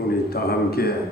우리 다 함께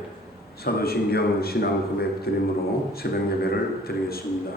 사도신경 신앙 고백 드림으로 새벽 예배를 드리겠습니다.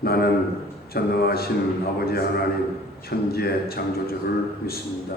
나는 전능하신 아버지 하나님 천지의 창조주를 믿습니다.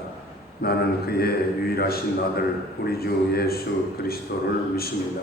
나는 그의 유일하신 아들 우리 주 예수 그리스도를 믿습니다.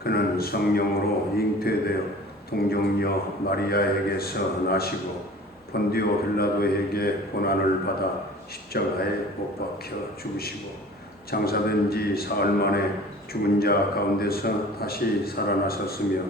그는 성령으로 잉태되어 동정녀 마리아에게서 나시고 본디오 빌라도에게 고난을 받아 십자가에 못 박혀 죽으시고 장사된 지 사흘 만에 죽은 자 가운데서 다시 살아나셨으며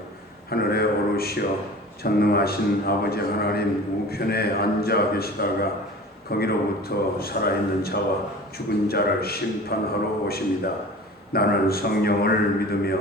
하늘에 오르시어 전능하신 아버지 하나님 우편에 앉아 계시다가 거기로부터 살아있는 자와 죽은 자를 심판하러 오십니다. 나는 성령을 믿으며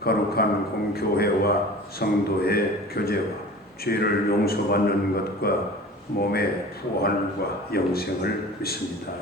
거룩한 공교회와 성도의 교제와 죄를 용서받는 것과 몸의 부활과 영생을 믿습니다.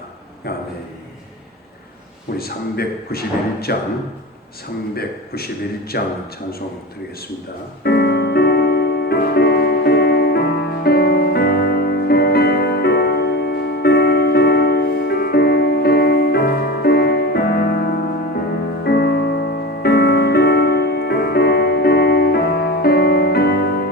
아멘. 우리 391장 찬송 드리겠습니다.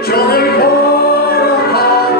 종을 걸어가고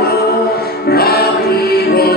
나 비워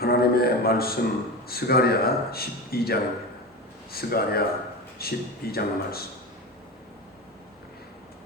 하나님의 말씀 스가랴 12장입니다. 스가랴 12장 말씀.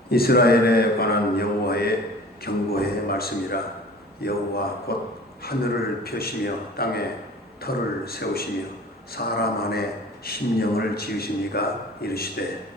이스라엘에 관한 여호와의 경고의 말씀이라. 여호와 곧 하늘을 펴시며 땅에 터를 세우시며 사람 안에 심령을 지으시니가 이르시되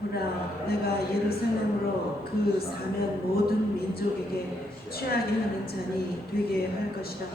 보라, 내가 예루살렘으로 그 사면 모든 민족에게 취하게 하는 잔이 되게 할 것이라.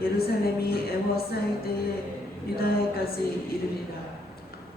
예루살렘이 애워싸일 때에 유다에까지 이르리라.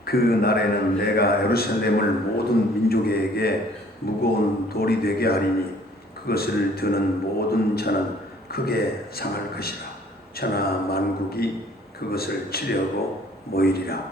그 날에는 내가 예루살렘을 모든 민족에게 무거운 돌이 되게 하리니 그것을 드는 모든 자는 크게 상할 것이라. 천하 만국이 그것을 치려고 모이리라.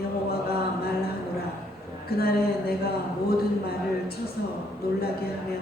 여호와가 말하노라. 그날에 내가 모든 말을 쳐서 놀라게 하며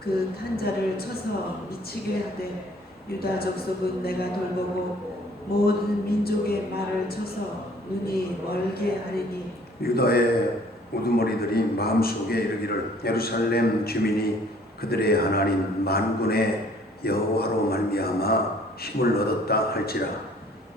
그 탄자를 쳐서 미치게 하되 유다 족속은 내가 돌보고 모든 민족의 말을 쳐서 눈이 멀게 하리니. 유다의 우두머리들이 마음속에 이르기를 예루살렘 주민이 그들의 하나님 만군의 여호와로 말미암아 힘을 얻었다 할지라.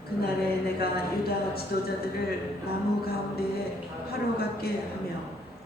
그날에 내가 유다 지도자들을 나무 가운데에 화로 같게 하며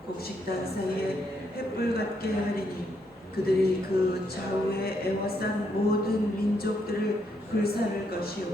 곡식단 사이에 횃불 같게 하리니 그들이 그 좌우에 애워싼 모든 민족들을 불사를 것이요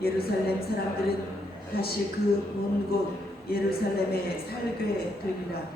예루살렘 사람들은 다시 그 본 곳 예루살렘에 살게 되리라.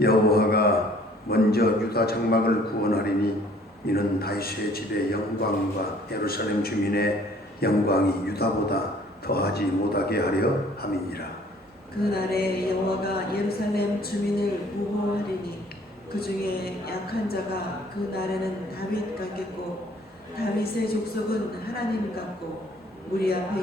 여호와가 먼저 유다 장막을 구원하리니 이는 다윗의 집의 영광과 예루살렘 주민의 영광이 유다보다 더하지 못하게 하려 함이니라. 그날에 여호와가 예루살렘 주민을 보호하리니 그 중에 약한 자가 그 날에는 다윗 같겠고 다윗의 족속은 하나님 같고 우리 앞에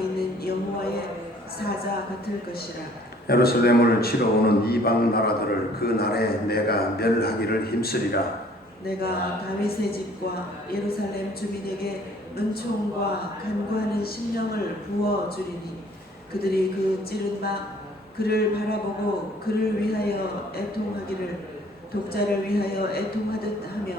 있는 여호와의 사자 같을 것이라. 예루살렘을 치러 오는 이방 나라들을 그 날에 내가 멸하기를 힘쓰리라. 내가 다윗의 집과 예루살렘 주민에게 은총과 간구하는 심령을 부어 주리니 그들이 그 찌른 바 그를 바라보고 그를 위하여 애통하기를 독자를 위하여 애통하듯 하며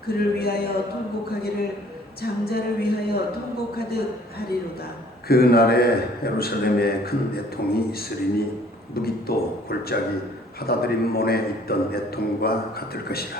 그를 위하여 통곡하기를 장자를 위하여 통곡하듯 하리로다. 그 날에 예루살렘에 큰 애통이 있으리니 무깃도 골짜기 하다드림몬에 있던 애통과 같을 것이라.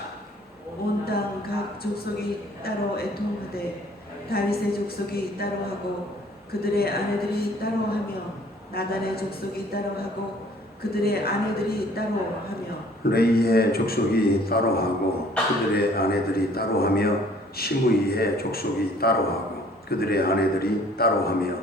온 땅 각 족속이 따로 애통하되 다윗의 족속이 따로 하고 그들의 아내들이 따로 하며 나단의 족속이 따로 하고 그들의 아내들이 따로 하며 레이의 족속이 따로 하고 그들의 아내들이 따로 하며 시므이의 족속이 따로 하고 그들의 아내들이 따로 하며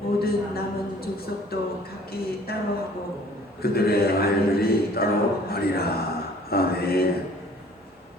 모든 남은 족속도 각기 따로 하고 그들의 아내들이 따로 하리라. 아멘.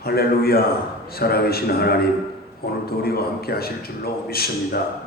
할렐루야. 살아계신 하나님, 오늘도 우리와 함께 하실 줄로 믿습니다.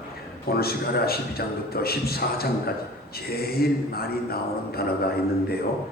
오늘 스가랴 12장부터 14장까지 제일 많이 나오는 단어가 있는데요.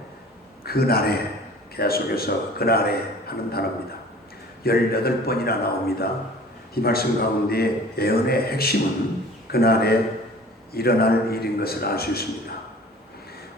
그날에, 계속해서 그날에 하는 단어입니다. 18번이나 나옵니다. 이 말씀 가운데 예언의 핵심은 그날에 일어날 일인 것을 알 수 있습니다.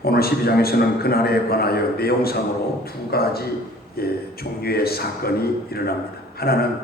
오늘 12장에서는 그날에 관하여 내용상으로 두 가지 종류의 사건이 일어납니다. 하나는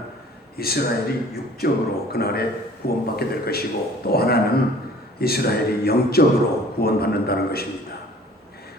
이스라엘이 육적으로 그날에 구원받게 될 것이고 또 하나는 이스라엘이 영적으로 구원받는다는 것입니다.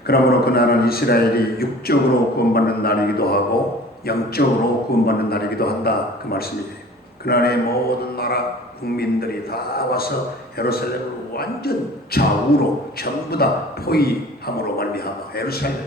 그러므로 그날은 이스라엘이 육적으로 구원받는 날이기도 하고 영적으로 구원받는 날이기도 한다 그 말씀이에요. 그날에 모든 나라 국민들이 다 와서 예루살렘을 완전 좌우로 전부 다 포위함으로 말미암아 예루살렘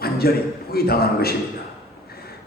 완전히 포위당하는 것입니다.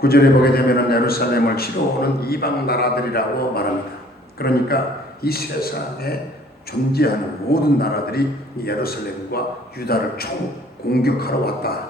9절에 보게 되면 예루살렘을 치러 오는 이방 나라들이라고 말합니다. 그러니까 이 세상에 존재하는 모든 나라들이 예루살렘과 유다를 총 공격하러 왔다.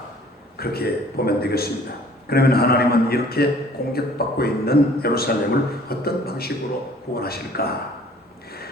그렇게 보면 되겠습니다. 그러면 하나님은 이렇게 공격받고 있는 예루살렘을 어떤 방식으로 구원하실까?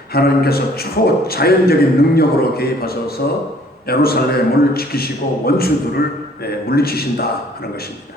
하나님께서 초자연적인 능력으로 개입하셔서 예루살렘을 지키시고 원수들을 물리치신다 하는 것입니다.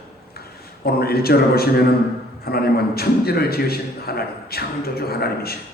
오늘 1절을 보시면은 하나님은 천지를 지으신 하나님, 창조주 하나님이시고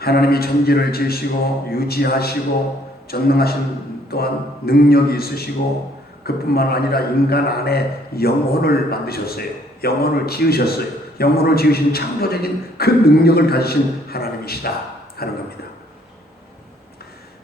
하나님이 천지를 지으시고 유지하시고 전능하신 또한 능력이 있으시고 그뿐만 아니라 인간 안에 영혼을 만드셨어요. 영혼을 지으셨어요. 영혼을 지으신 창조적인 그 능력을 가지신 하나님이시다 하는 겁니다.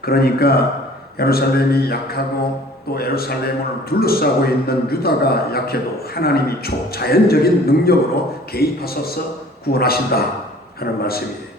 그러니까 예루살렘이 약하고 또 예루살렘을 둘러싸고 있는 유다가 약해도 하나님이 초자연적인 능력으로 개입하셔서 구원하신다 하는 말씀이에요.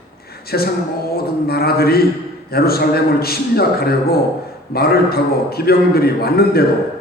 세상 모든 나라들이 예루살렘을 침략하려고 말을 타고 기병들이 왔는데도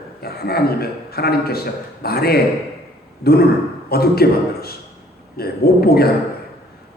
하나님께서 말에 눈을 어둡게 만들었어. 못 보게 하는 거예요.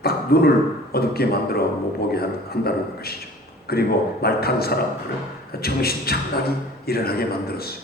딱 눈을 어둡게 만들어 못 보게 한다는 것이죠. 그리고 말 탄 사람들을 정신착란이 일어나게 만들었어요.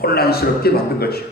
혼란스럽게 만든 거죠.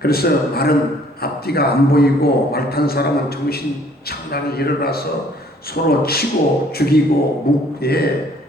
그래서 말은 앞뒤가 안 보이고 말 탄 사람은 정신착란이 일어나서 서로 치고 죽이고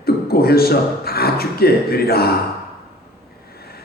뜯고 해서 다 죽게 되리라.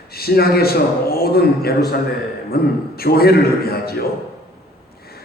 신약에서 모든 예루살렘은 교회를 의미하지요.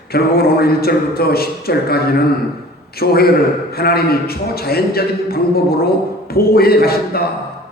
결국은 오늘 1절부터 10절까지는 교회를 하나님이 초자연적인 방법으로 보호해 가신다.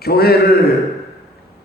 교회를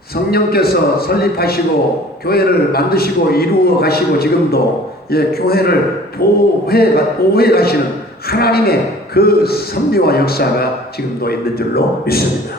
성령께서 설립하시고 교회를 만드시고 이루어 가시고 지금도 교회를 보호해 가시는 하나님의 그 섭리와 역사가 지금도 있는 줄로 믿습니다.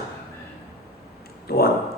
또한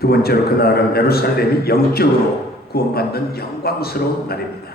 두 번째로 그날은 예루살렘이 영적으로 구원받는 영광스러운 날입니다.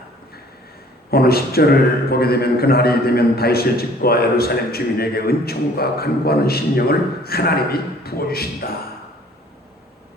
오늘 10절을 보게 되면 그날이 되면 다윗의 집과 예루살렘 주민에게 은총과 간구하는 심령을 하나님이 부어주신다.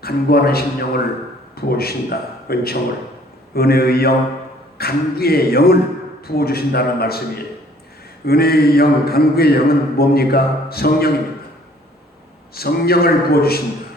간구하는 심령을 부어주신다. 은총을, 은혜의 영, 간구의 영을 부어주신다는 말씀이에요. 은혜의 영, 간구의 영은 뭡니까? 성령입니다. 성령을 부어주신다.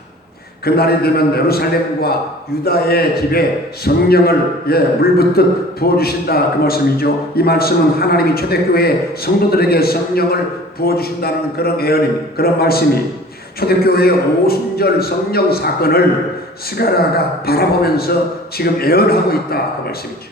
그날이 되면 예루살렘과 유다의 집에 성령을 물붓듯 부어주신다 그 말씀이죠. 이 말씀은 하나님이 초대교회 성도들에게 성령을 부어주신다는 그런 예언입니다. 그런 말씀이 초대교회의 오순절 성령 사건을 스가랴가 바라보면서 지금 예언하고 있다 그 말씀이죠.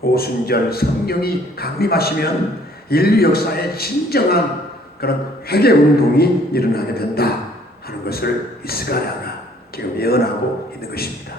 오순절 성령이 강림하시면 인류 역사에 진정한 그런 회개 운동이 일어나게 된다 하는 것을 이 스가랴가 지금 예언하고 있는 것입니다.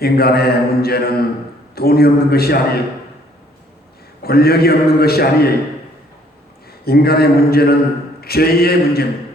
인간의 문제는 돈이 없는 것이 아니에요. 권력이 없는 것이 아니에요. 인간의 문제는 죄의 문제입니다.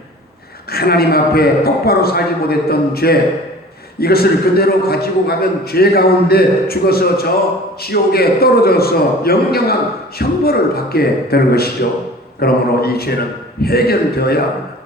하나님 앞에 똑바로 살지 못했던 죄, 이것을 그대로 가지고 가면 죄 가운데 죽어서 저 지옥에 떨어져서 영영한 형벌을 받게 되는 것이죠. 그러므로 이 죄는 해결되어야 합니다.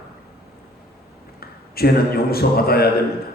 죄는 용서받아야 됩니다.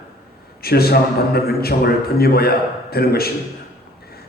죄사함 받는 은총을 덧입어야 되는 것입니다.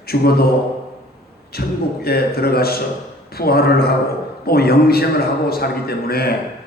죽어도 천국에 들어가서 부활을 하고 또 영생을 하고 살기 때문에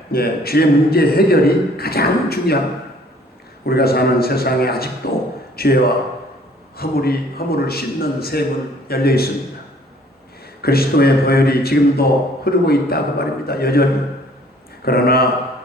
죄 문제 해결이 가장 중요합니다. 우리가 사는 세상에 아직도 죄와 허물을 씻는 샘은 열려 있습니다. 그리스도의 보혈이 지금도 흐르고 있다고 말입니다. 여전히. 그러나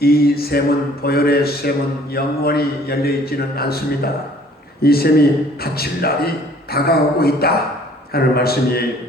이 샘은, 보혈의 샘은 영원히 열려있지는 않습니다. 이 샘이 닫힐 날이 다가오고 있다 하는 말씀이에요.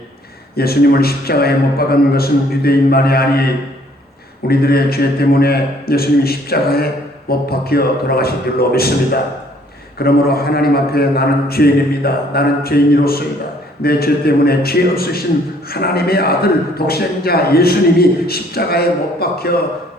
예수님을 십자가에 못 박은 것은 유대인만이 아니에요. 우리들의 죄 때문에 예수님이 십자가에 못 박혀 돌아가신 줄로 믿습니다. 그러므로 하나님 앞에 나는 죄인입니다. 나는 죄인으로서이다. 내 죄 때문에 죄 없으신 하나님의 아들 독생자 예수님이 십자가에 못 박혀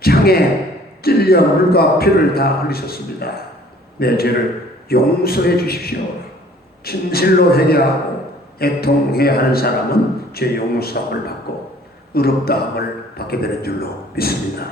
창에 찔려 물과 피를 다 흘리셨습니다. 내 죄를 용서해 주십시오. 진실로 회개하고 애통해야 하는 사람은 죄 용서함을 받고 의롭다함을 받게 되는 줄로 믿습니다.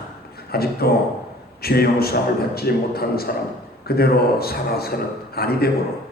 아직도 죄 용서함을 받지 못한 사람 그대로 살아서는 아니 되므로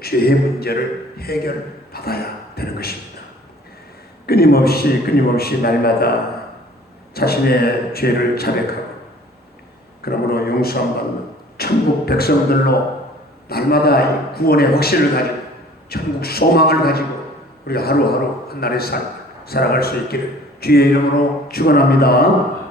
죄의 문제를 해결받아야 되는 것입니다. 끊임없이 날마다 자신의 죄를 자백하고 그러므로 용서함 받는 천국 백성들로 날마다 구원의 확신을 가지고 천국 소망을 가지고 우리가 하루하루 한날의 살아갈 수 있기를 주의 이름으로 축원합니다.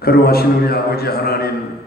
거룩하신 우리 아버지 하나님,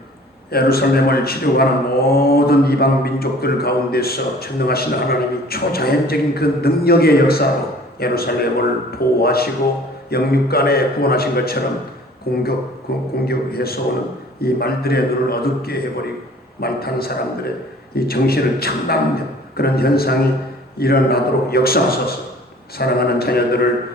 예루살렘을 치료하는 모든 이방 민족들 가운데서 전능하신 하나님이 초자연적인 그 능력의 역사로 예루살렘을 보호하시고 영육간에 구원하신 것처럼 공격해서 오는 이 말들의 눈을 어둡게 해버리고 말탄 사람들의 이 정신을 착락하는 그런 현상이 일어나도록 역사하소서. 사랑하는 자녀들을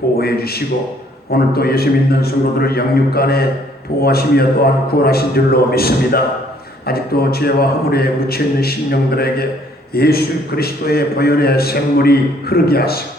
보호해 주시고 오늘 또 예수 믿는 성도들을 영육간에 보호하시며 또한 구원하신 줄로 믿습니다. 아직도 죄와 허물에 묻혀있는 심령들에게 예수 그리스도의 보혈의 샘물이 흐르게 하시고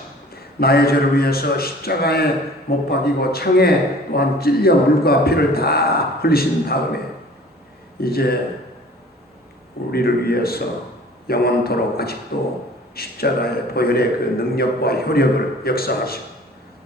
나의 죄를 위해서 십자가에 못 박이고 창에 또한 찔려 물과 피를 다 흘리신 다음에 이제 우리를 위해서 영원토록 아직도 십자가의 보혈의 그 능력과 효력을 역사하시고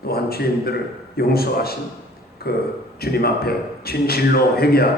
또한 죄인들을 용서하신 그 주님 앞에 진실로 회개하며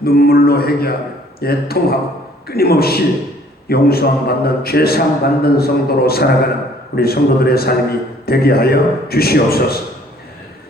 눈물로 회개하며 애통하고 끊임없이 용서함 받는 죄상 받는 성도로 살아가는 우리 성도들의 삶이 되게 하여 주시옵소서.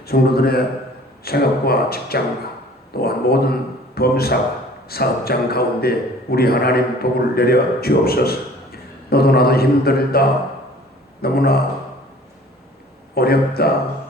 성도들의 생업과 직장과 또한 모든 범사와 사업장 가운데 우리 하나님 복을 내려 주옵소서. 너도 나도 힘들다, 너무나 어렵다,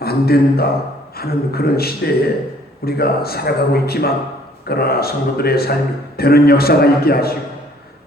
안 된다 하는 그런 시대에 우리가 살아가고 있지만 그러나 성도들의 삶이 되는 역사가 있게 하시고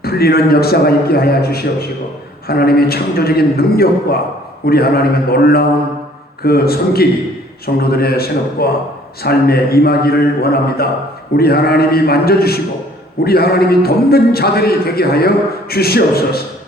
풀리는 역사가 있게 하여 주시옵시고 하나님의 창조적인 능력과 우리 하나님의 놀라운 그 손길이 성도들의 생업과 삶에 임하기를 원합니다. 우리 하나님이 만져주시고 우리 하나님이 돕는 자들이 되게 하여 주시옵소서.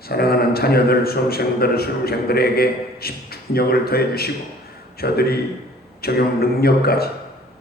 사랑하는 자녀들, 수험생들, 수험생들에게 집중력을 더해주시고 저들이 적용 능력까지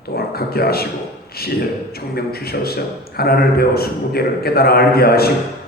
또한 갖게 하시고 지혜, 총명 주셔서 하나를 배워 20개를 깨달아 알게 하시고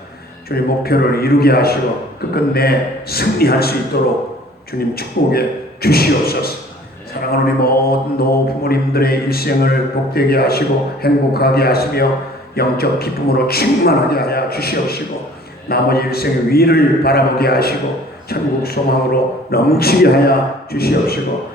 주님 목표를 이루게 하시고 끝끝내 승리할 수 있도록 주님 축복해 주시옵소서. 사랑하는 우리 모든 노부모님들의 일생을 복되게 하시고 행복하게 하시며 영적 기쁨으로 충만하게 하여 주시옵시고 나머지 일생의 위를 바라보게 하시고 천국 소망으로 넘치게 하여 주시옵시고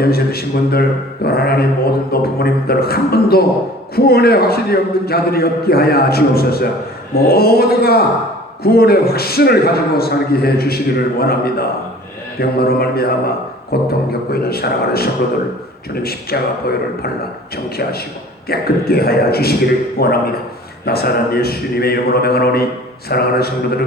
연세 드신 분들 또 하나님 모든 노부모님들 한 분도 구원의 확신이 없는 자들이 없게 하여 주옵소서. 모두가 구원의 확신을 가지고 살게 해 주시기를 원합니다. 병마로 말미암아 고통 겪고 있는 사랑하는 성도들 주님 십자가 보혈을 발라 정케하시고 깨끗게 하여 주시기를 원합니다. 나사렛 예수님의 이름으로 명하노니 사랑하는 성도들을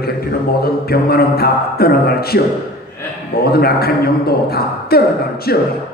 괴롭히는 모든 병마는 다 떠나갈지어다. 모든 악한 영도 다 떠나갈지어다.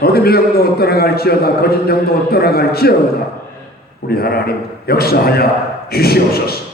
어둠의 영도 떠나갈지어다. 거짓 영도 떠나갈지어다. 우리 하나님 역사하여 주시옵소서.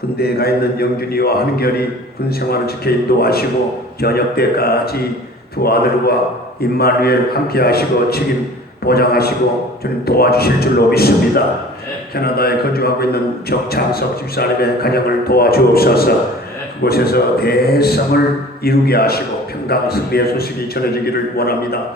군대에 가 있는 영준이와 한결이 군 생활을 지켜 인도하시고 저녁 때까지 두 아들과 임마누엘 함께 하시고 책임 보장하시고 주님 도와주실 줄로 믿습니다. 캐나다에 거주하고 있는 정창석 집사님의 가정을 도와주옵소서. 그곳에서 대성을 이루게 하시고 평강 승리의 소식이 전해지기를 원합니다.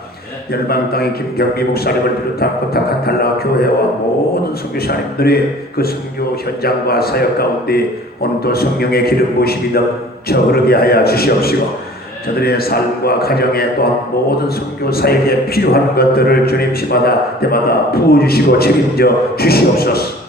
열방 땅의 김경미 목사님을 비롯한 코타카 달라 교회와 모든 선교사님들의 그 선교 현장과 사역 가운데 오늘도 성령의 기름 부으심이 넘쳐 흐르게 하여 주시옵시고 저들의 삶과 가정에 또한 모든 선교 사역에 필요한 것들을 주님 시마다 때마다 부어주시고 책임져 주시옵소서.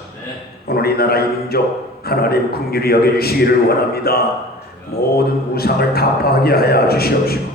오늘 이 나라 이 민족 하나님 긍휼히 여겨주시기를 원합니다. 모든 우상을 타파하게 하여 주시옵시고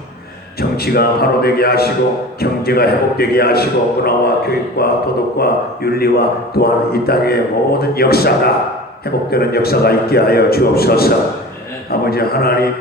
정치가 바로 되게 하시고 경제가 회복되게 하시고 문화와 교육과 도덕과 윤리와 또한 이 땅의 모든 역사가 회복되는 역사가 있게 하여 주옵소서. 아버지 하나님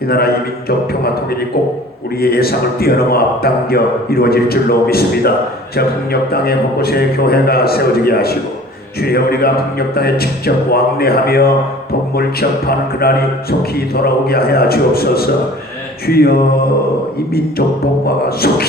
이 나라 이 민족 평화 통일이 꼭 우리의 예상을 뛰어넘어 앞당겨 이루어질 줄로 믿습니다. 저 북녘 땅의 곳곳에 교회가 세워지게 하시고 주여 우리가 북녘 땅에 직접 왕래하며 복음을 전파하는 그날이 속히 돌아오게 하여 주옵소서. 주여 이 민족 복화가 속히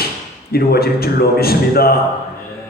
이루어질 줄로 믿습니다.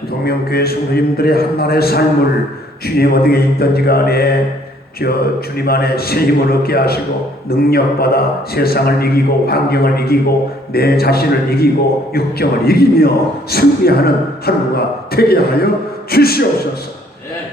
동명교회 성도님들의 한날의 삶을 주님 어디에 있든지 간에 주님 안에 새 힘을 얻게 하시고 능력받아 세상을 이기고 환경을 이기고 내 자신을 이기고 육정을 이기며 승리하는 하루가 되게 하여 주시옵소서.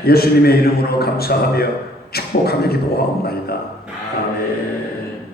예수님의 이름으로 감사하며 축복하며 기도하옵나이다. 아멘.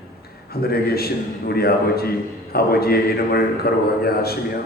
하늘에 계신 우리 아버지의 이름을 거룩하게 하시며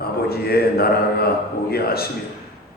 아버지의 나라가 오게 하시며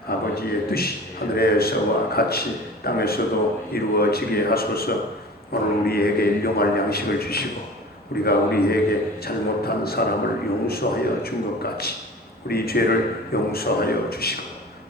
아버지의 뜻이 하늘에서와 같이 땅에서도 이루어지게 하소서. 오늘 우리에게 일용할 양식을 주시고 우리가 우리에게 잘못한 사람을 용서하여 준 것 같이 우리 죄를 용서하여 주시고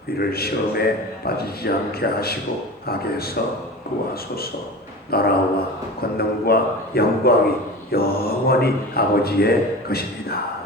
우리를 시험에 빠지지 않게 하시고 악에서 구하소서. 나라와 권능과 영광이 영원히 아버지의 것입니다.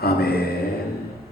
아멘.